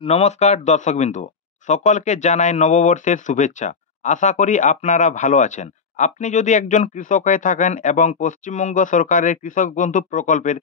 নমস্কার দর্শকবৃন্দ, সকলকে জানাই নববর্ষের শুভেচ্ছা। আশা করি আপনারা ভালো আছেন। আপনি যদি একজন কৃষক হয়ে থাকেন এবং পশ্চিমবঙ্গ সরকারের কৃষক বন্ধু প্রকল্পের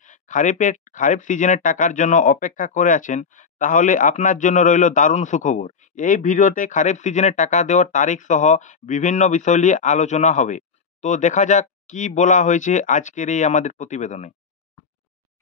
খারিফ সিজনের টাকার জন্য অপেক্ষা করে আছেন, তাহলে আপনার জন্য রইল দারুণ সুখবর। এই ভিডিওতে খারিফ সিজনের টাকা দেওয়ার তারিখ সহ বিভিন্ন বিষয় নিয়ে আলোচনা হবে। তো দেখা যাক কি বলা হয়েছে আজকের এই আমাদের প্রতিবেদনে।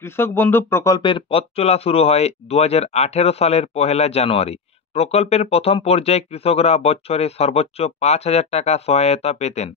কৃষক বন্ধু প্রকল্পের পথ চলা শুরু হয় 2018 সালের 1 জানুয়ারি। প্রকল্পের প্রথম পর্যায়ে কৃষকরা বছরে সর্বোচ্চ 5,000 টাকা সহায়তা পেতেন।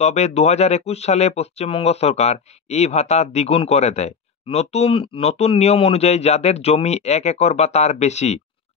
তবে 2021 সালে পশ্চিমবঙ্গ সরকার এই ভাতা দ্বিগুণ করে দেয়। নতুন নতুন নিয়ম অনুযায়ী যাদের জমি 1 একর বা তার বেশি,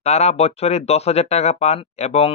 তারা বছরে 10,000 টাকা পান, এবং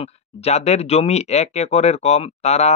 যাদের জমি 1 একরের কম, তারা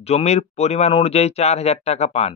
জমির পরিমাণ অনুযায়ী 4,000 টাকা পান।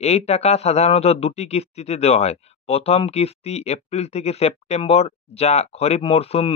এই টাকা সাধারণত দুটি কিস্তিতে দেওয়া হয়। প্রথম কিস্তি এপ্রিল থেকে সেপ্টেম্বর, যা খরিফ মরশুম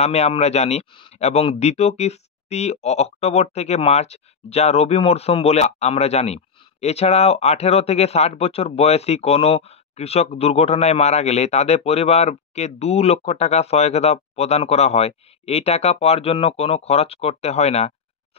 নামে আমরা জানি, এবং দ্বিতীয় কিস্তি অক্টোবর থেকে মার্চ, যা রবি মরশুম বলে আমরা জানি। এছাড়াও 18 থেকে 60 বছর বয়সী কোনো কৃষক দুর্ঘটনায় মারা গেলে তাদের পরিবারকে 2 লক্ষ টাকা সহায়তা প্রদান করা হয়। এই টাকা পাওয়ার জন্য কোনো খরচ করতে হয় না,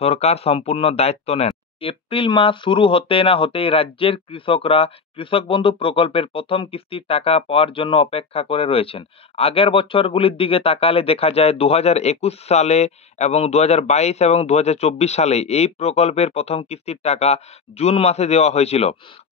সরকার সম্পূর্ণ দায়িত্ব নেন। এপ্রিল মাস শুরু হতে না হতেই রাজ্যের কৃষকরা কৃষক বন্ধু প্রকল্পের প্রথম কিস্তির টাকা পাওয়ার জন্য অপেক্ষা করে রয়েছেন। আগের বছরগুলির দিকে তাকালে দেখা যায় 2021 সালে এবং 2022 এবং 2024 সালে এই প্রকল্পের প্রথম কিস্তির টাকা জুন মাসে দেওয়া হয়েছিল।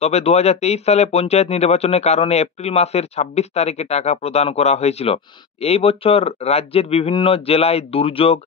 তবে 2023 সালে পঞ্চায়েত নির্বাচনের কারণে এপ্রিল মাসের 26 তারিখে টাকা প্রদান করা হয়েছিল। এই বছর রাজ্যের বিভিন্ন জেলায় দুর্যোগ,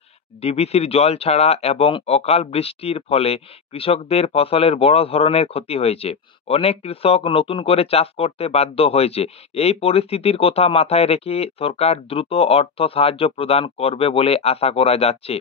ডিভিসির জল ছাড়া এবং অকাল বৃষ্টির ফলে কৃষকদের ফসলের বড় ধরনের ক্ষতি হয়েছে। অনেক কৃষক নতুন করে চাষ করতে বাধ্য হয়েছে। এই পরিস্থিতির কথা মাথায় রেখে সরকার দ্রুত অর্থ সাহায্য প্রদান করবে বলে আশা করা যাচ্ছে।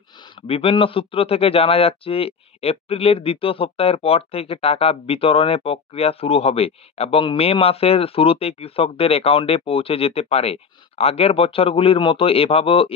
বিভিন্ন সূত্র থেকে জানা যাচ্ছে, এপ্রিলের দ্বিতীয় সপ্তাহের পর থেকে টাকা বিতরণের প্রক্রিয়া শুরু হবে এবং মে মাসের শুরুতে কৃষকদের অ্যাকাউন্টে পৌঁছে যেতে পারে। আগের বছরগুলির মতো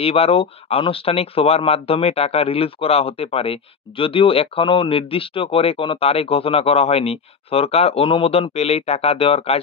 এইবারও আনুষ্ঠানিক সভার মাধ্যমে টাকা রিলিজ করা হতে পারে, যদিও এখনও নির্দিষ্ট করে কোনো তারিখ ঘোষণা করা হয়নি। সরকার অনুমোদন পেলেই টাকা দেওয়ার কাজ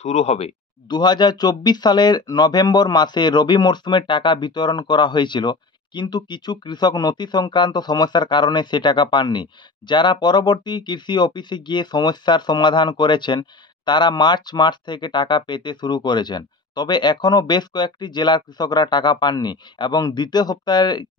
শুরু হবে। 2024 সালের নভেম্বর মাসে রবি মরশুমের টাকা বিতরণ করা হয়েছিল, কিন্তু কিছু কৃষক নথি সংক্রান্ত সমস্যার কারণে সে টাকা পাননি। যারা পরবর্তী কৃষি অফিসে গিয়ে সমস্যার সমাধান করেছেন, তারা মার্চ থেকে টাকা পেতে শুরু করেছেন। তবে এখনও বেশ কয়েকটি জেলার কৃষকরা টাকা পাননি, এবং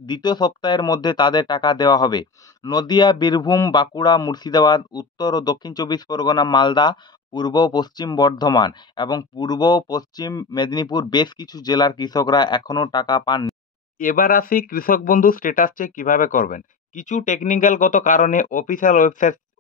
দ্বিতীয় সপ্তাহের মধ্যে তাদের টাকা দেওয়া হবে। নদিয়া, বীরভূম, বাঁকুড়া, মুর্শিদাবাদ, উত্তর ও দক্ষিণ 24 পরগনা, মালদা, পূর্ব ও পশ্চিম বর্ধমান এবং পূর্ব ও পশ্চিম মেদিনীপুর বেশ কিছু জেলার কৃষকরা এখনও টাকা পাননি। এবার আসি কৃষক বন্ধু স্ট্যাটাস চেক কিভাবে করবেন। কিছু টেকনিক্যালগত কারণে অফিসিয়াল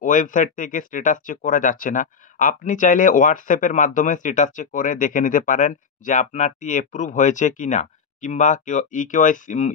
ওয়েবসাইট থেকে স্ট্যাটাস চেক করা যাচ্ছে না। আপনি চাইলে হোয়াটসঅ্যাপের মাধ্যমে স্ট্যাটাস চেক করে দেখে নিতে পারেন যে আপনারটি অ্যাপ্রুভ হয়েছে কিনা, কিংবা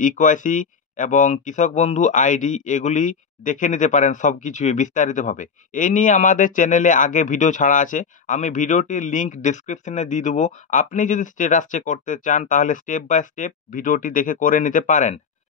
ইকেওয়াইসি এবং কৃষক বন্ধু আইডি এগুলি দেখে নিতে পারেন সবকিছুই বিস্তারিতভাবে। এই নিয়ে আমাদের চ্যানেলে আগে ভিডিও ছাড়া আছে, আমি ভিডিওটির লিংক ডিসক্রিপশনে দিয়ে দেবো। আপনি যদি স্ট্যাটাস চেক করতে চান তাহলে স্টেপ বাই স্টেপ ভিডিওটি দেখে করে নিতে পারেন।